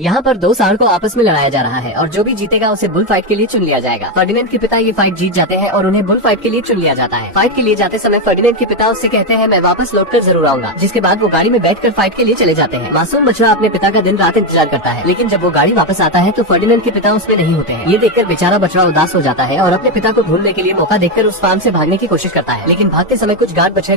यहाँ पर दो सांड को आपस में लड़ाया जा रहा है और जो भी जीतेगा उसे बुल फाइट के लिए चुन लिया जाएगा। फर्डिनेंड के पिता ये फाइट जीत जाते हैं और उन्हें बुल फाइट के लिए चुन लिया जाता है। फाइट के लिए जाते समय फर्डिनेंड के पिता उससे कहते हैं मैं वापस लौटकर जरूर आऊंगा, जिसके बाद वो गाड़ी में बैठकर फाइट के लिए चले जाते हैं। मासूम बछड़ा अपने पिता का दिन रात इंतजार करता है, लेकिन जब वो गाड़ी वापस आता है तो फर्डिनेंड के पिता उसमें नहीं होते हैं। ये देखकर बेचारा बछड़ा उदास हो जाता है और अपने पिता को ढूंढने के लिए मौका देखकर उस फार्म से भागने की कोशिश करता है, लेकिन भागते समय कुछ गार्ड बछड़े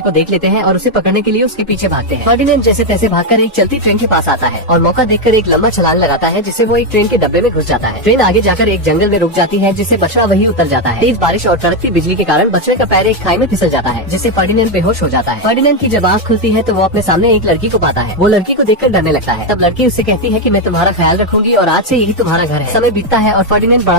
को देख लेते हैं और उसे पकड़ने के लिए उसके पीछे भागते हैं। फर्डिनेंड जैसे तैसे भागकर एक चलती ट्रेन के पास आता है और मौका देखकर एक लंबा छलांग लगाता है, जिससे वो एक ट्रेन के डब्बे में घुस जाता है। ट्रेन आगे जाकर एक जंगल में रुक जाती है, जिससे बछड़ा वही उतर जाता है। तेज बारिश और कड़कती बिजली के कारण बछड़े का पैर एक खाई में फिसल जाता है, जिससे फर्डिनेंड बेहोश हो जाता है। फर्डिनेंड की जब आँख खुलती है तो वो अपने सामने एक लड़की को पाता है। वो लड़की को देखकर डरने लगता है। तब लड़की उससे कहती है कि मैं तुम्हारा ख्याल रखूंगी और आज से यही तुम्हारा घर है। समय बीतता है और फर्डिनेंड बड़ा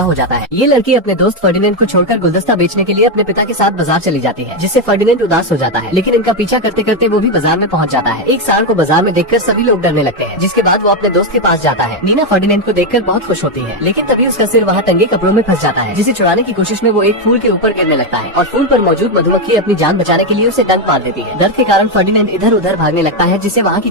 हो जाता है। ये लड़की अपने दोस्त फर्डिनेंड को छोड़कर गुलदस्ता बेचने के लिए अपने पिता के साथ बाजार चली जाती है, जिससे फर्डिनेंड उदास हो जाता है, लेकिन इनका पीछा करते करते वो भी बाजार में पहुंच जाता है। एक सांड को बाजार में देखकर सभी लोग डरने लगते हैं, जिसके बाद वो अपने दोस्त के पास जाता है। नीना फर्डिनेंड को देखकर बहुत खुश होती है, लेकिन तभी उसका सिर वहाँ टंगे कपड़ों में फंस जाता है, जिसे छुड़ाने की कोशिश में वो एक फूल के ऊपर गिरने लगता है और फूल पर मौजूद मधुमक्खी अपनी जान बचाने के लिए उसे डंक मार देती है। दर्द के कारण फर्डिनेंड इधर उधर भागने लगता है, जिससे वहाँ की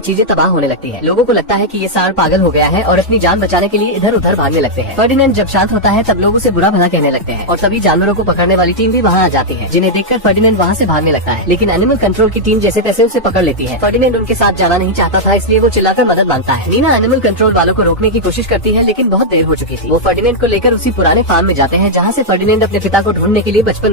चीजें तबाह होने लगती है। लोगों को लगता है कि ये सांड पागल हो गया है और अपनी जान बचाने के लिए इधर उधर भागने लगते हैं। फर्डिनेंड जब शांत होता है तब लोग उसे बुरा भला कहने लगते हैं और सभी जानवरों को पकड़ने वाली टीम भी वहाँ आ जाती है, जिन्हें देखकर फर्डिनेंड वहाँ से भागने लगता है, लेकिन एनिमल कंट्रोल की टीम जैसे तैसे उसे पकड़ लेती है। फर्डिनेंड उनके साथ जाना नहीं चाहता था, इसलिए वो चिल्लाकर मदद मांगता है। नीना एनिमल कंट्रोल वालों को रोकने की कोशिश करती है, लेकिन बहुत देर हो चुकी थी। वो फर्डिनेंड को लेकर उसी पुराने फार्म में जाते हैं जहाँ से फर्डिनेंड अपने पिता को ढूंढने के लिए बचपन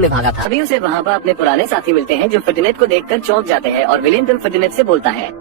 में भागा था। अभी उसे वहाँ पर अपने पुराने साथी मिलते हैं जो फर्डिनेंड को देखकर चौंक जाते हैं और विलियम फर्डिनेंड से बोलता है,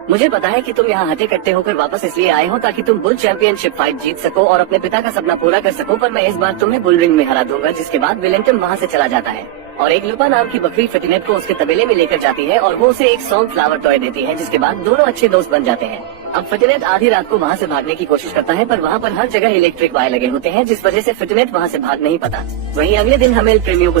मुझे पता है कि तुम यहाँ हटे कट्टे होकर वापस इसलिए आए हो ताकि तुम बुल चैंपियनशिप फाइट जीत सको और अपने पिता का सपना पूरा कर सको, पर मैं इस बार तुम्हें बुल रिंग में हरा दूंगा। जिसके बाद विलियम वहाँ से चला जाता है और एक लुपा नाम की बकरी फर्डिनेंड को उसके तबेले में लेकर जाती है और वो उसे एक सॉन्ग फ्लावर टॉय देती है, जिसके बाद दोनों अच्छे दोस्त बन जाते हैं। अब फर्डिनेंड आधी रात को वहाँ से भागने की कोशिश करता है, पर वहाँ पर हर जगह इलेक्ट्रिक वायर लगे होते हैं, जिस वजह से फर्डिनेंड वहाँ से भाग नहीं पाता। वहीं अगले दिन हम एल प्रेमियों को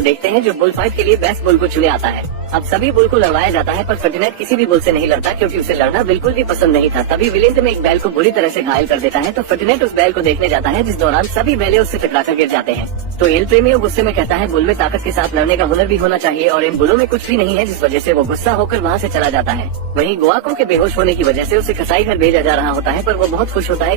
देखते हैं जो बुल फाइट के लिए बेस्ट बुल को चुने आता है। अब सभी बुल को लड़वाया जाता है, पर फर्डिनेंड किसी भी बुल से नहीं लड़ता क्योंकि उसे लड़ना बिल्कुल भी पसंद नहीं था। तभी विलियम एक बैल को बुरी तरह से घायल कर देता है, तो फर्डिनेंड उस बैल को देखने जाता है, जिस दौरान सभी बैले उससे टकराकर गिर जाते हैं। तो एल प्रेमियो गुस्से में कहता है बुल में ताकत के साथ लड़ने का हुनर भी होना चाहिए और इन बुलों में कुछ भी नहीं है, जिस वजह से वो गुस्सा होकर वहाँ से चला जाता है। वहीं गुआको के बेहोश होने की वजह से उसे कसाई घर भेजा जा रहा होता है, पर वो बहुत खुश होता है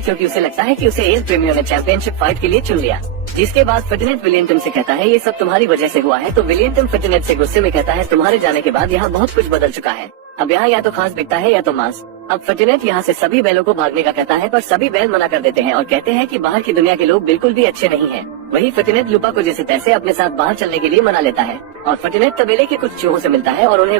क्योंकि उसे लगता है कि उसे एल प्रेमियो ने चैंपियनशिप फाइट के लिए चुन लिया। जिसके बाद फर्डिनेंड विलियम से कहता है ये सब तुम्हारी वजह से हुआ है, तो विलियम फर्डिनेंड से गुस्से में कहता है तुम्हारे जाने के बाद यहाँ बहुत कुछ बदल चुका है। अब यहाँ या तो घास बिकता है या तो मांस। अब फर्डिनेंड यहाँ से सभी बैलों को भागने का कहता है, पर सभी बैल मना कर देते हैं और कहते हैं कि बाहर की दुनिया के लोग बिल्कुल भी अच्छे नहीं हैं। वही फर्डिनेंड लुपा को जैसे तैसे अपने साथ बाहर चलने के लिए मना लेता है और फर्डिनेंड तबेले के कुछ चूहों से मिलता है और उन्हें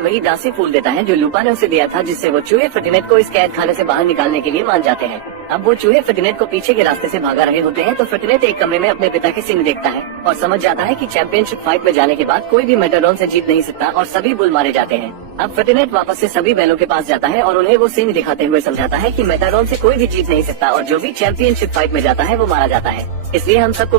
वही दासी फूल देता है जो लुपा ने उसे दिया था, जिससे वो चूहे फर्डिनेंड को इस कैद खाने से बाहर निकालने के लिए मान जाते हैं। अब वो चूहे फर्डिनेंड को पीछे के रास्ते से भागा रहे होते हैं, तो फर्डिनेंड एक कमरे में अपने पिता के सिंह देखता है और समझ जाता है कि चैंपियनशिप फाइट में जाने के बाद कोई भी मेटाडॉन से जीत नहीं सकता और सभी बुल मारे जाते हैं। अब फर्डिनेंड वापस से सभी बैलों के पास जाता है और उन्हें वो सिंह दिखाते हुए समझाता है कि मेटाडॉन से कोई भी जीत नहीं सकता और जो भी चैंपियनशिप फाइट में जाता है वो मारा जाता है, इसलिए हम सबको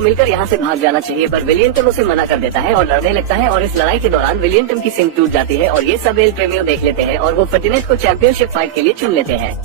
मिलकर यहाँ से भाग जाना चाहिए। पर विलियम उसे मना कर देता है और लड़ने लगता है और इस लड़ाई के दौरान विलियम की सिंह टूट जाती है और ये सब एल प्रेमियो देख लेते हैं और वो फर्डिनेंड को चैंपियनशिप फाइट के लिए चुन लेते हैं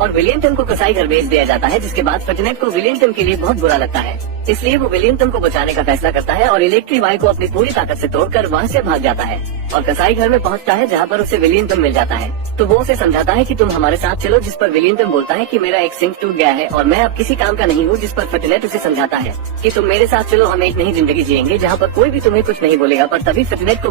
और विलियम को कसाई घर भेज दिया जाता है। जिसके बाद फर्डिनेंड को विलियम के लिए बहुत बुरा लगता है, इसलिए वो विलियम को बचाने का फैसला करता है और इलेक्ट्रिक वायर को अपनी पूरी ताकत से तोड़कर वहाँ से भाग जाता है और कसाई घर में पहुँचता है, जहाँ पर उसे विलियम मिल जाता है। तो वो उसे समझाता है कि तुम हमारे साथ चलो, जिस पर विलियम बोलता है कि मेरा एक सिंह टूट गया है और मैं अब किसी काम का नहीं हूँ। जिस पर फर्डिनेंड उसे समझाता है कि तुम मेरे साथ चलो, हम एक नई जिंदगी जिएंगे जहाँ पर कोई भी तुम्हें कुछ नहीं बोलेगा। पर तभी फर्डिनेंड को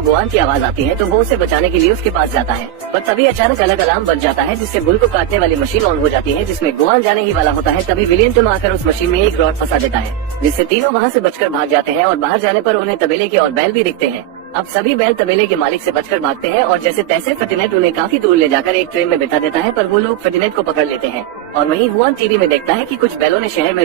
गुआन की आवाज आती है, तो वो उसे बचाने के लिए उसके पास जाता है, पर तभी अचानक अलग अलार्म बज जाता है, जिससे बुल को काटने वाली मशीन ऑन हो जाती है, जिसमें गुआन जाने ही वाला होता है। तभी विलियम आकर उस मशीन में एक रॉड फंसा देता है, जिससे तीनों वहाँ से बचकर भाग जाते हैं और बाहर जाने पर उन्हें तबेले के और बैल भी दिखते हैं। अब सभी बैल तबेले के मालिक से बचकर भागते हैं और जैसे तैसे फर्डिनेंड उन्हें काफी दूर ले जाकर एक ट्रेन में बिठा देता है, पर वो लोग फर्डिनेंड को पकड़ लेते हैं और वहीं हुआन टीवी में देखता है कि कुछ बैलों ने शहर में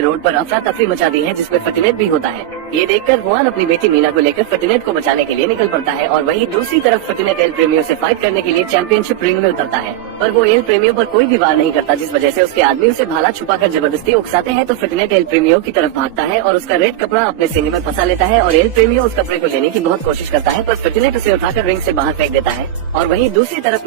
रोड पर अफरा तफरी मचा दी है, जिसमें फर्डिनेंड भी होता है। ये देखकर हुआन अपनी बेटी मीना को लेकर फर्डिनेंड को बचाने के लिए निकल पड़ता है और वहीं दूसरी तरफ फर्डिनेंड एल प्रेमियो से फाइट करने के लिए चैंपियनशिप रिंग में उतरता है, पर वो एल प्रेमियो पर कोई भी वार नहीं करता, जिस वजह से उसके आदमी उसे भाला छुपाकर जबरदस्ती उकसाते हैं। तो फर्डिनेंड एल प्रेमियो की तरफ भागता है और उसका रेड कपड़ा अपने सीने में फंसा लेता है और एल प्रेमियो उस कपड़े को लेने की बहुत कोशिश करता है, पर फर्डिनेंड उसे उठाकर रिंग से बाहर फेंक देता है और वहीं दूसरी तरफ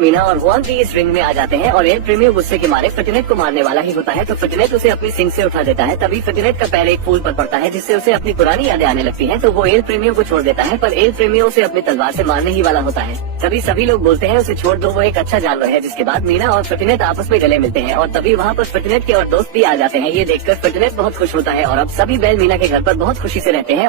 मीना और हुआन भी इस रिंग में आ जाते हैं और एल प्रेमियो गुस्से के मारे फर्डिनेंड को मारने वाला ही होता है तो फर्टिनेट उसे अपनी सिंक से उठा देता है। तभी फर्टिनेट का पैर एक पुल पर पड़ता है जिससे उसे अपनी पुरानी यादें आने लगती हैं। तो वो एल प्रेमियों को छोड़ देता है, पर एल प्रेमियों उसे अपनी तलवार से मारने ही वाला होता है। तभी सभी लोग बोलते हैं उसे छोड़ दो, वो एक अच्छा जानवर है। जिसके बाद मीना और फर्टिनेट आपस में गले मिलते हैं और तभी वहाँ पर फर्टिनेट के और दोस्त भी आ जाते हैं। ये देखकर फर्टिनेट बहुत खुश होता है और अब सभी बैल मीना के घर पर बहुत खुशी से रहते हैं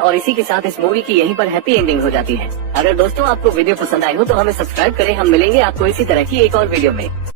और इसी के साथ इस मूवी की यहीं पर हैप्पी एंडिंग हो जाती है। अगर दोस्तों आपको वीडियो पसंद आई हो तो हमें सब्सक्राइब करें। हम मिलेंगे आपको इसी तरह की एक और वीडियो में।